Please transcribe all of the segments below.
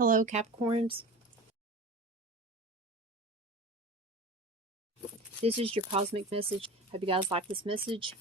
Hello, Capricorns. This is your cosmic message. Hope you guys like this message.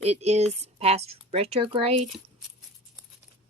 It is past retrograde,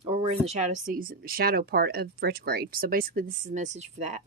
or we're in the shadow season, shadow part of retrograde. So basically, this is a message for that.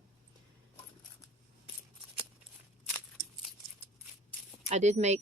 I did make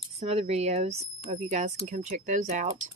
some other videos. Hope you guys can come check those out.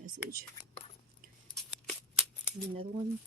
Message. Another one.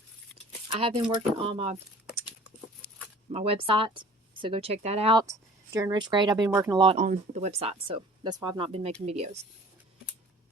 I have been working on my website, so go check that out. During retrograde, I've been working a lot on the website, so that's why I've not been making videos.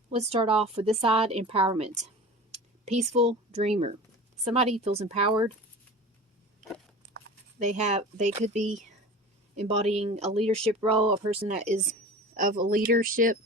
Let's start off with this side: empowerment. Peaceful dreamer. Somebody feels empowered. They could be embodying a leadership role, a person that is of a leadership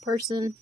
person.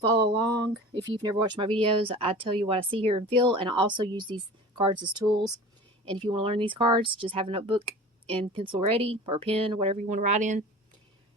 Follow along. If you've never watched my videos, I tell you what I see, hear, and feel, and I also use these cards as tools. And if you want to learn these cards, just have a notebook and pencil ready, or a pen, whatever you want to write in,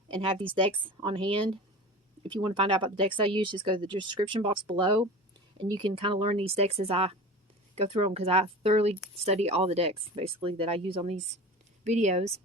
and have these decks on hand. If you want to find out about the decks I use, just go to the description box below, and you can kind of learn these decks as I go through them, because I thoroughly study all the decks, basically, that I use on these videos.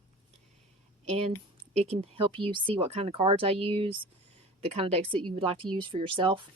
And it can help you see what kind of cards I use, the kind of decks that you would like to use for yourself.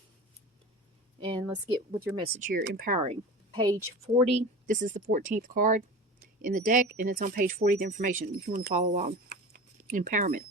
And let's get with your message here. Empowering. Page 40. This is the 14th card in the deck, and it's on page 40 of the information if you want to follow along. Empowerment.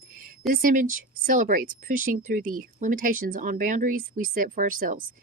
This image celebrates pushing through the limitations on boundaries we set for ourselves.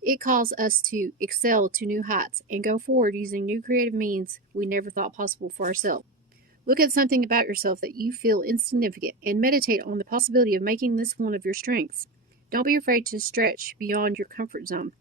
It calls us to excel to new heights and go forward using new creative means we never thought possible for ourselves. Look at something about yourself that you feel insignificant and meditate on the possibility of making this one of your strengths. Don't be afraid to stretch beyond your comfort zone.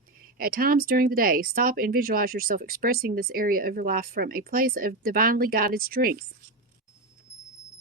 At times during the day, stop and visualize yourself expressing this area of your life from a place of divinely guided strength.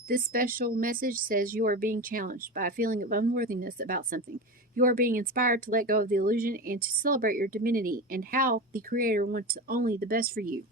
This special message says you are being challenged by a feeling of unworthiness about something. You are being inspired to let go of the illusion and to celebrate your divinity and how the Creator wants only the best for you.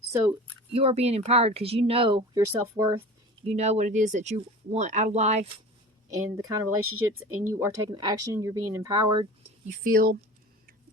So you are being empowered because you know your self-worth. You know what it is that you want out of life and the kind of relationships, and you are taking action. You're being empowered. You feel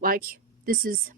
like this is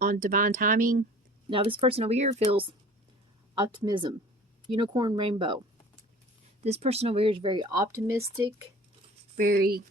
on divine timing. Now this person over here feels optimism. Unicorn rainbow. This person over here is very optimistic, very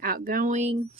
outgoing.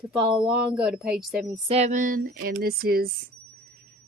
To follow along, go to page 77, and this is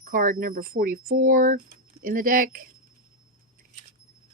card number 44 in the deck.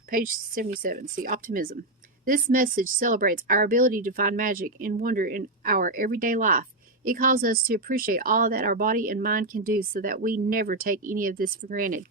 Page 77. See, optimism. This message celebrates our ability to find magic and wonder in our everyday life. It calls us to appreciate all that our body and mind can do so that we never take any of this for granted.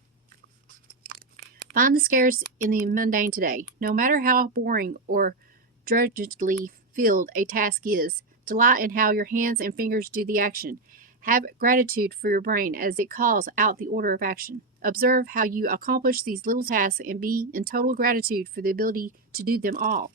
Find the scares in the mundane today. No matter how boring or drudgingly filled a task is, delight in how your hands and fingers do the action. Have gratitude for your brain as it calls out the order of action. Observe how you accomplish these little tasks and be in total gratitude for the ability to do them all.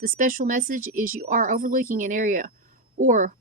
The special message is you are overlooking an area or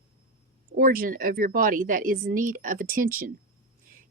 origin of your body that is in need of attention.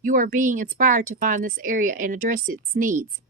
You are being inspired to find this area and address its needs.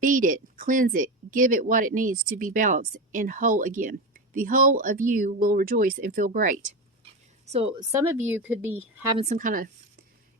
Feed it, cleanse it, give it what it needs to be balanced and whole again. The whole of you will rejoice and feel great. So some of you could be having some kind of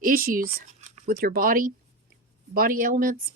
issues with your body elements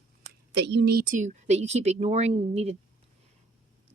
that you keep ignoring. You need to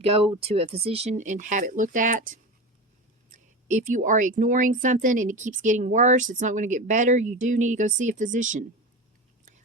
go to a physician and have it looked at. If you are ignoring something and it keeps getting worse, it's not going to get better, you do need to go see a physician.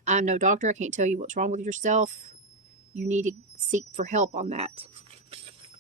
I'm no doctor. I can't tell you what's wrong with yourself. You need to seek for help on that.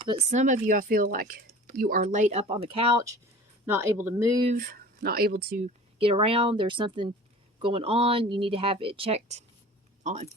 But some of you, I feel like you are laid up on the couch, not able to move, not able to get around. There's something going on. You need to have it checked on.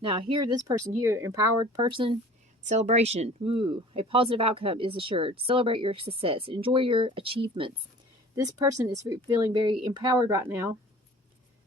Now here, this person here, empowered person, celebration. Ooh, a positive outcome is assured. Celebrate your success. Enjoy your achievements. This person is feeling very empowered right now.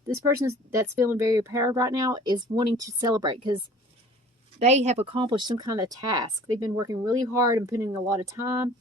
This person that's feeling very empowered right now is wanting to celebrate because they have accomplished some kind of task. They've been working really hard and putting a lot of time,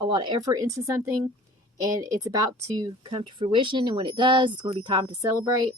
a lot of effort into something, and it's about to come to fruition. And when it does, it's going to be time to celebrate.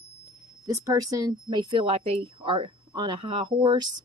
This person may feel like they are on a high horse,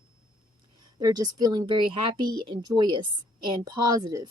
They're just feeling very happy and joyous and positive.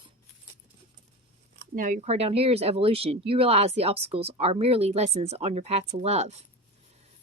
Now your card down here is evolution. You realize the obstacles are merely lessons on your path to love.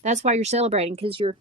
That's why you're celebrating, because you're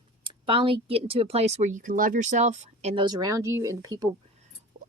finally getting to a place where you can love yourself and those around you, and people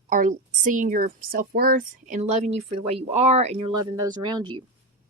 are seeing your self-worth and loving you for the way you are, and you're loving those around you.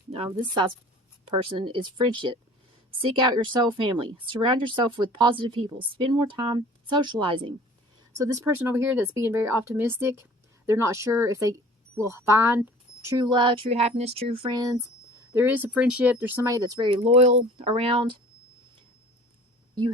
Now this size person is friendship. Seek out your soul family. Surround yourself with positive people. Spend more time socializing. So this person over here that's being very optimistic, they're not sure if they will find true love, true happiness, true friends. There is a friendship. There's somebody that's very loyal around. You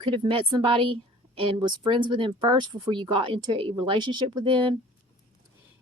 could have met somebody and was friends with them first before you got into a relationship with them.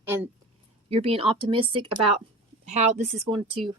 And you're being optimistic about how this is going to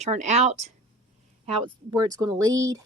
turn out, where it's going to lead.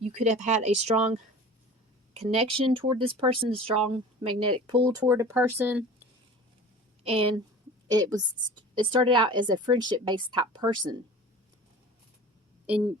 You could have had a strong connection toward this person, a strong magnetic pull toward a person, and it started out as a friendship-based type person. And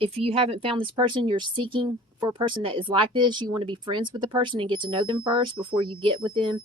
if you haven't found this person, you're seeking for a person that is like this. You want to be friends with the person and get to know them first before you get with them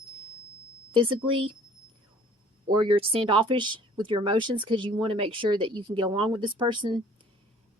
physically, or you're standoffish with your emotions because you want to make sure that you can get along with this person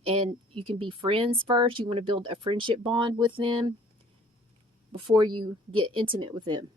and you can be friends first. You want to build a friendship bond with them before you get intimate with them.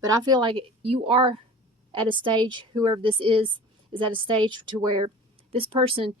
But I feel like you are at a stage, whoever this is at a stage to where this person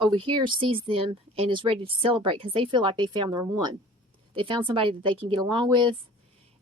over here sees them and is ready to celebrate because they feel like they found their one. They found somebody that they can get along with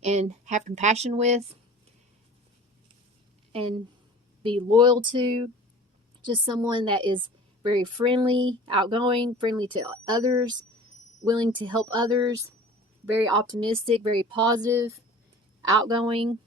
and have compassion with and be loyal to. Just someone that is very friendly, outgoing, friendly to others, willing to help others, very optimistic, very positive, outgoing.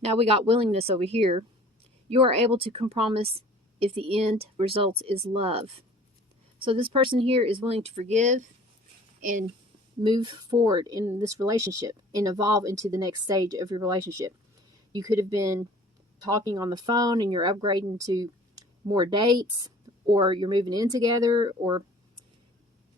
Now we got willingness over here. You are able to compromise if the end result is love. So this person here is willing to forgive and move forward in this relationship and evolve into the next stage of your relationship. You could have been talking on the phone and you're upgrading to more dates, or you're moving in together, or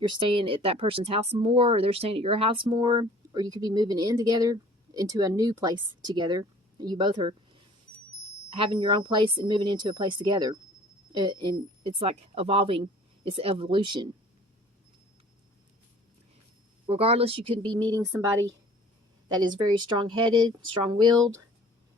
you're staying at that person's house more, or they're staying at your house more, or you could be moving in together into a new place together. You both are having your own place and moving into a place together. And it's like evolving. It's evolution. Regardless, you could be meeting somebody that is very strong-headed, strong-willed,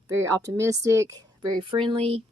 very optimistic, very friendly,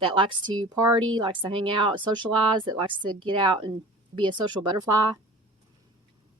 that likes to party, likes to hang out, socialize, that likes to get out and be a social butterfly.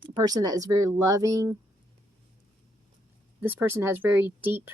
A person that is very loving. This person has very deep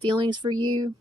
feelings for you,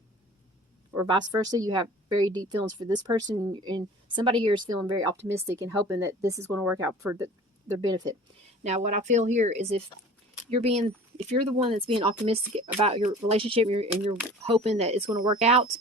or vice versa. You have very deep feelings for this person, and somebody here is feeling very optimistic and hoping that this is going to work out for their benefit. Now, what I feel here is if you're the one that's being optimistic about your relationship and you're hoping that it's going to work out,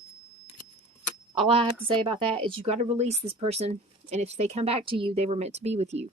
all I have to say about that is you got to release this person, and if they come back to you, they were meant to be with you.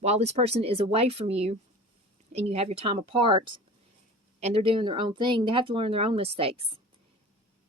While this person is away from you and you have your time apart and they're doing their own thing, they have to learn their own mistakes.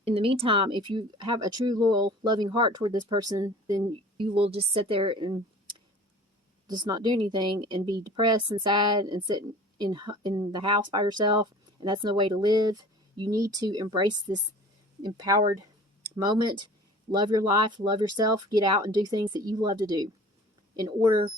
In the meantime, if you have a true, loyal, loving heart toward this person, then you will just sit there and just not do anything and be depressed and sad and sit in the house by yourself, and that's no way to live. You need to embrace this empowered moment. Love your life, love yourself, get out and do things that you love to do in order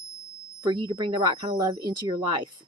for you to bring the right kind of love into your life.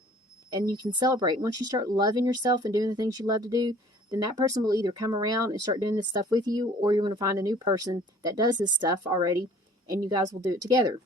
And you can celebrate. Once you start loving yourself and doing the things you love to do, then that person will either come around and start doing this stuff with you, or you're going to find a new person that does this stuff already, and you guys will do it together.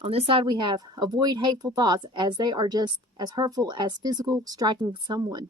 On this side, we have avoid hateful thoughts, as they are just as hurtful as physical striking someone.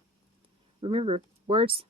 Remember, words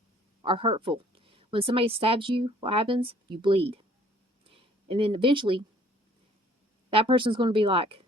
are hurtful. When somebody stabs you, what happens? You bleed. And then eventually, that person's going to be like,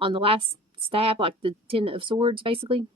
on the last stab, like the Ten of Swords, basically,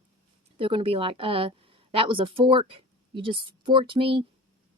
they're going to be like, that was a fork. You just forked me,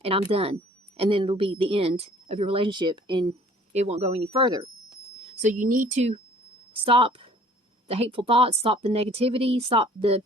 and I'm done. And then it'll be the end of your relationship, and it won't go any further. So you need to stop the hateful thoughts, stop the negativity, stop the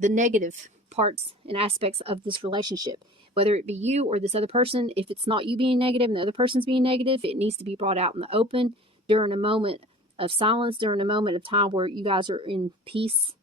negative parts and aspects of this relationship. Whether it be you or this other person, if it's not you being negative and the other person's being negative, it needs to be brought out in the open during a moment of silence during a moment of time where you guys are in peace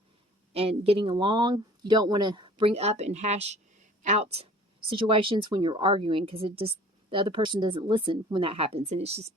and getting along. You don't want to bring up and hash out situations when you're arguing, because it just, the other person doesn't listen when that happens, and it just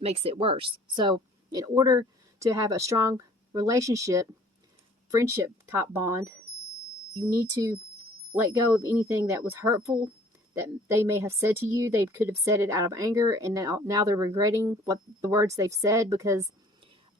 makes it worse. So in order to have a strong relationship, friendship type bond, you need to let go of anything that was hurtful that they may have said to you. They could have said it out of anger, and now they're regretting what the words they've said, because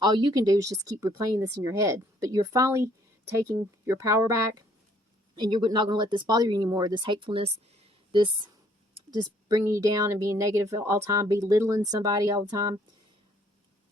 all you can do is just keep replaying this in your head. But you're finally taking your power back, and you're not going to let this bother you anymore. This hatefulness, this just bringing you down and being negative all the time, belittling somebody all the time.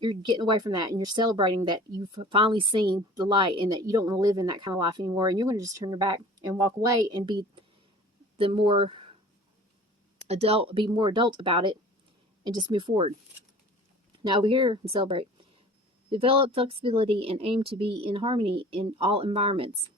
You're getting away from that, and you're celebrating that you've finally seen the light, and that you don't want to live in that kind of life anymore. And you're going to just turn your back and walk away and be more adult about it, and just move forward. Now over here, and celebrate. Develop flexibility and aim to be in harmony in all environments.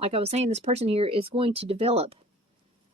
Like I was saying, this person here is going to develop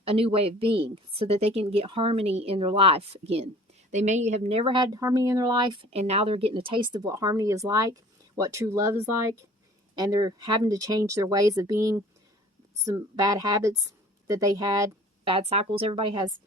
a new way of being so that they can get harmony in their life again. They may have never had harmony in their life, and now they're getting a taste of what harmony is like, what true love is like, and they're having to change their ways of being, some bad habits that they had, bad cycles. Everybody has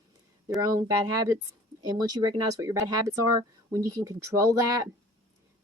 their own bad habits, and once you recognize what your bad habits are, when you can control that,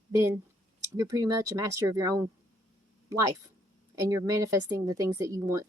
then you're pretty much a master of your own life, and you're manifesting the things that you want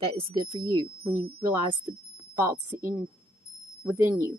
that is good for you. When you realize the faults within you,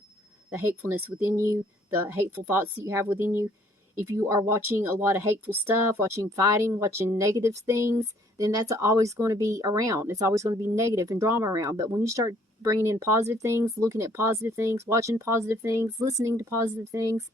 the hatefulness within you, the hateful thoughts that you have within you. If you are watching a lot of hateful stuff, watching fighting, watching negative things, then that's always going to be around. It's always going to be negative and drama around. But when you start bringing in positive things, looking at positive things, watching positive things, listening to positive things,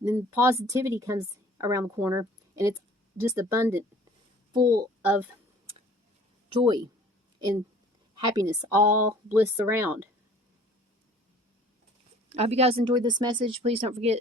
then positivity comes around the corner, and it's just abundant, full of joy and happiness, all bliss around. I hope you guys enjoyed this message. Please don't forget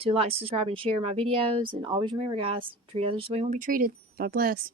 to like, subscribe, and share my videos. And always remember, guys, treat others the way you want to be treated. God bless.